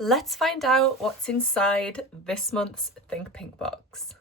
Let's find out what's inside this month's Think Pink box.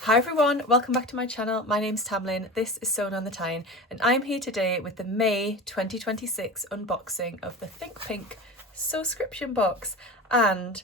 Hi everyone, welcome back to my channel. My name's Tamlyn, this is Sewn on the Tyne, and I'm here today with the May 2026 unboxing of the Think Pink Sewscription box. And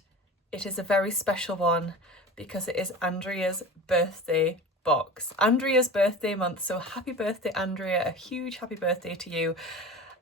it is a very special one because it is Andrea's birthday box. Andrea's birthday month, so happy birthday Andrea, a huge happy birthday to you.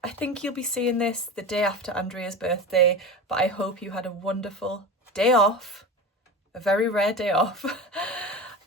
I think you'll be seeing this the day after Andrea's birthday, but I hope you had a wonderful day off, a very rare day off.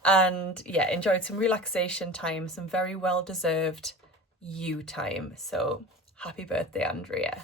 And yeah, enjoyed some relaxation time, some very well-deserved you time. So happy birthday, Andrea.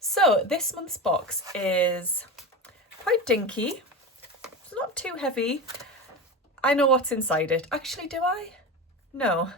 So this month's box is quite dinky. It's not too heavy. I know what's inside it. Actually, do I? No.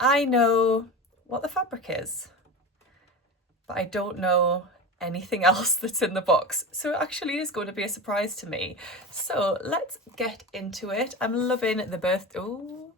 I know what the fabric is, but I don't know anything else that's in the box. So it actually is going to be a surprise to me. So let's get into it. I'm loving the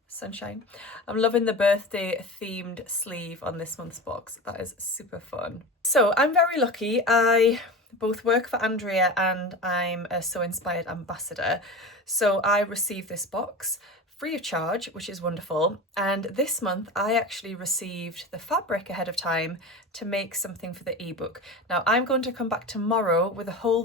sunshine. I'm loving the birthday themed sleeve on this month's box. That is super fun. So I'm very lucky. I both work for Andrea and I'm a Sew Inspired ambassador. So I received this box free of charge, which is wonderful. And this month I actually received the fabric ahead of time to make something for the ebook. Now I'm going to come back tomorrow with a whole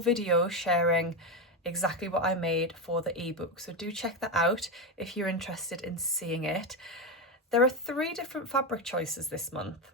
video sharing exactly what I made for the ebook. So do check that out if you're interested in seeing it. There are 3 different fabric choices this month.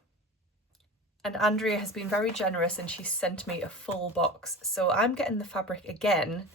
And Andrea has been very generous and she sent me a full box. So I'm getting the fabric again.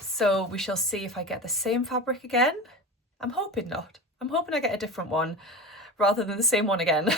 So we shall see if I get the same fabric again. I'm hoping not. I'm hoping I get a different one rather than the same one again.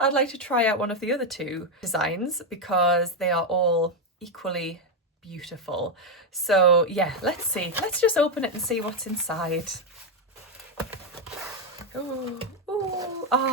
I'd like to try out one of the other 2 designs because they are all equally beautiful. So yeah, let's see. Let's just open it and see what's inside. Ooh,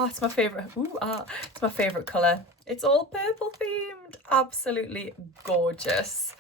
it's my favourite. It's my favourite colour. It's all purple themed. Absolutely gorgeous.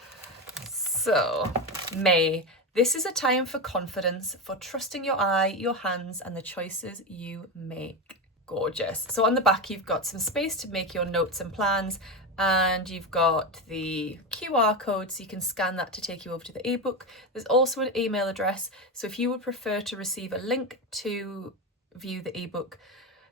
So, May. This is a time for confidence, for trusting your eye, your hands, and the choices you make. Gorgeous. So on the back, you've got some space to make your notes and plans, and you've got the QR code, so you can scan that to take you over to the ebook. There's also an email address, so if you would prefer to receive a link to view the ebook,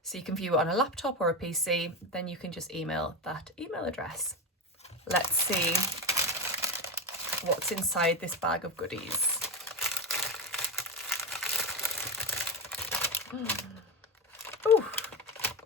so you can view it on a laptop or a PC, then you can just email that email address. Let's see what's inside this bag of goodies.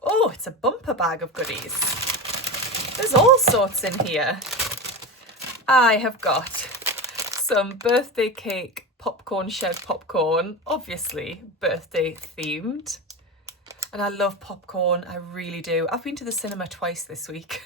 Oh, it's a bumper bag of goodies. There's all sorts in here. I have got some birthday cake popcorn shed popcorn, obviously birthday themed. And I love popcorn, I really do. I've been to the cinema twice this week.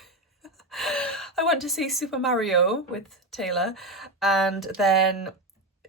I went to see Super Mario with Taylor and then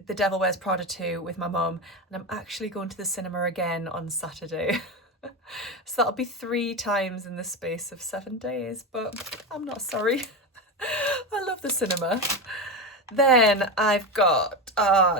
The Devil Wears Prada 2 with my mum, and I'm actually going to the cinema again on Saturday. So that'll be 3 times in the space of 7 days, but I'm not sorry. I love the cinema. Then I've got,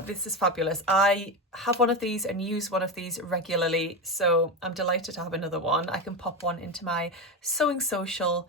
this is fabulous. I have one of these and use one of these regularly, so I'm delighted to have another one. I can pop one into my Sewing Social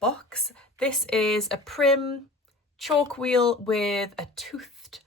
box. This is a Prim chalk wheel with a toothed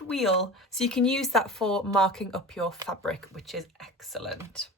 wheel, so you can use that for marking up your fabric, which is excellent.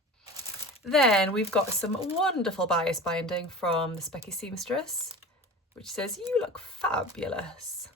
Then we've got some wonderful bias binding from the Specky Seamstress, which says, "You look fabulous."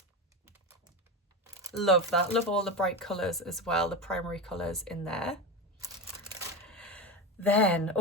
Love that. Love all the bright colours as well, the primary colours in there. Then,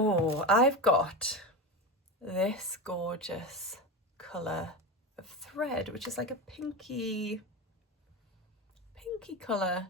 I've got this gorgeous colour of thread, which is like a pinky colour.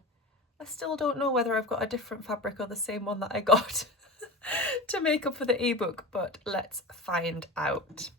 I still don't know whether I've got a different fabric or the same one that I got to make up for the ebook, but let's find out.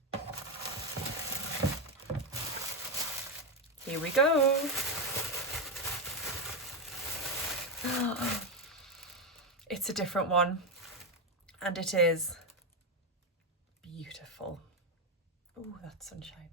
Here we go. It's a different one, and it is beautiful. Oh, that's sunshine.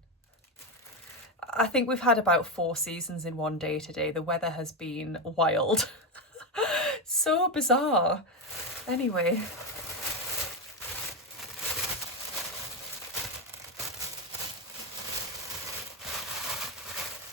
I think we've had about 4 seasons in one day today. The weather has been wild. So bizarre. Anyway,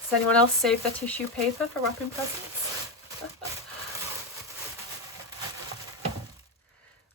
Does anyone else save their tissue paper for wrapping presents?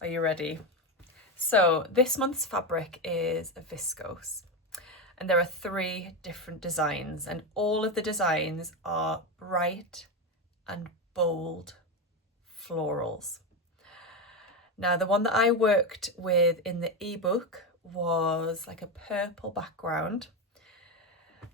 Are you ready? So this month's fabric is a viscose, and there are 3 different designs, and all of the designs are bright and bold florals. Now the one that I worked with in the ebook was like a purple background.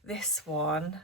This one,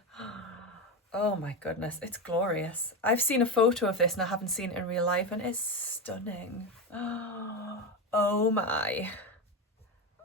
oh my goodness, it's glorious. I've seen a photo of this and I haven't seen it in real life, and it's stunning. Oh my.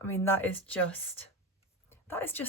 I mean, that is just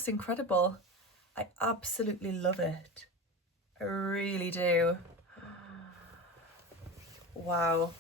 incredible. I absolutely love it. I really do. Wow.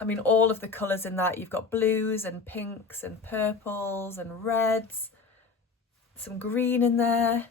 I mean, all of the colours in that, you've got blues and pinks and purples and reds, some green in there.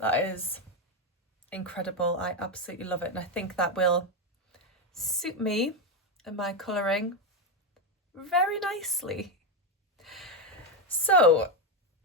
That is incredible. I absolutely love it, and I think that will suit me and my colouring very nicely. So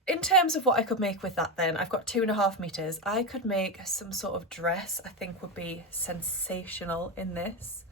in terms of what I could make with that, then I've got 2.5 meters. I could make some sort of dress I think would be sensational in this.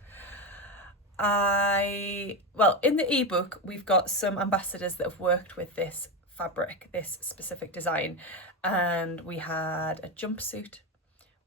Well, in the ebook we've got some ambassadors that have worked with this fabric, this specific design, and we had a jumpsuit,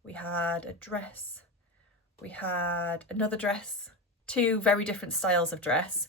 we had a dress, we had another dress, 2 very different styles of dress,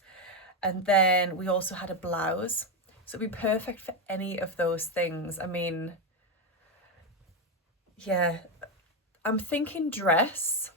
and then we also had a blouse. So it'd be perfect for any of those things. I mean, yeah, I'm thinking dress,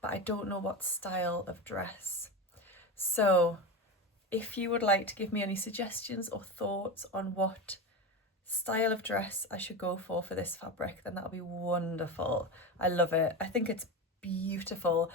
but I don't know what style of dress. So if you would like to give me any suggestions or thoughts on what style of dress I should go for this fabric, then that'll be wonderful. I love it. I think it's beautiful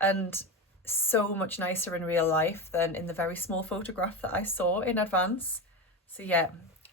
and so much nicer in real life than in the very small photograph that I saw in advance. So yeah,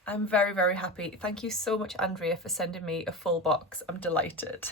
I'm very, very happy. Thank you so much, Andrea, for sending me a full box. I'm delighted.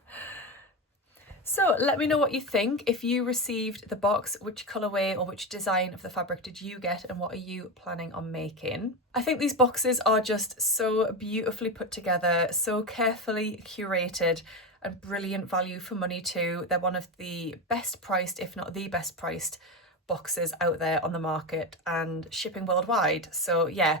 So let me know what you think. If you received the box, which colourway or which design of the fabric did you get, and what are you planning on making? I think these boxes are just so beautifully put together, so carefully curated, and brilliant value for money too. They're one of the best priced, if not the best priced, boxes out there on the market and shipping worldwide. So yeah,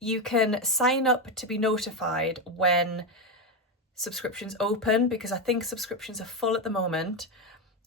you can sign up to be notified when subscriptions open, because I think subscriptions are full at the moment.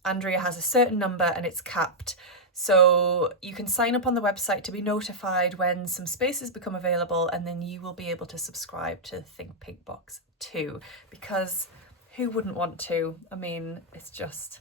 Andrea has a certain number and it's capped. So you can sign up on the website to be notified when some spaces become available, and then you will be able to subscribe to the Think Pink box too, because who wouldn't want to? I mean, it's just,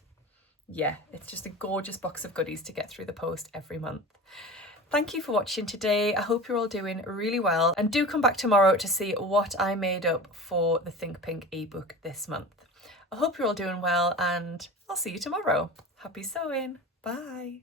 yeah, it's just a gorgeous box of goodies to get through the post every month. Thank you for watching today. I hope you're all doing really well, and do come back tomorrow to see what I made up for the Think Pink ebook this month. I hope you're all doing well, and I'll see you tomorrow. Happy sewing. Bye.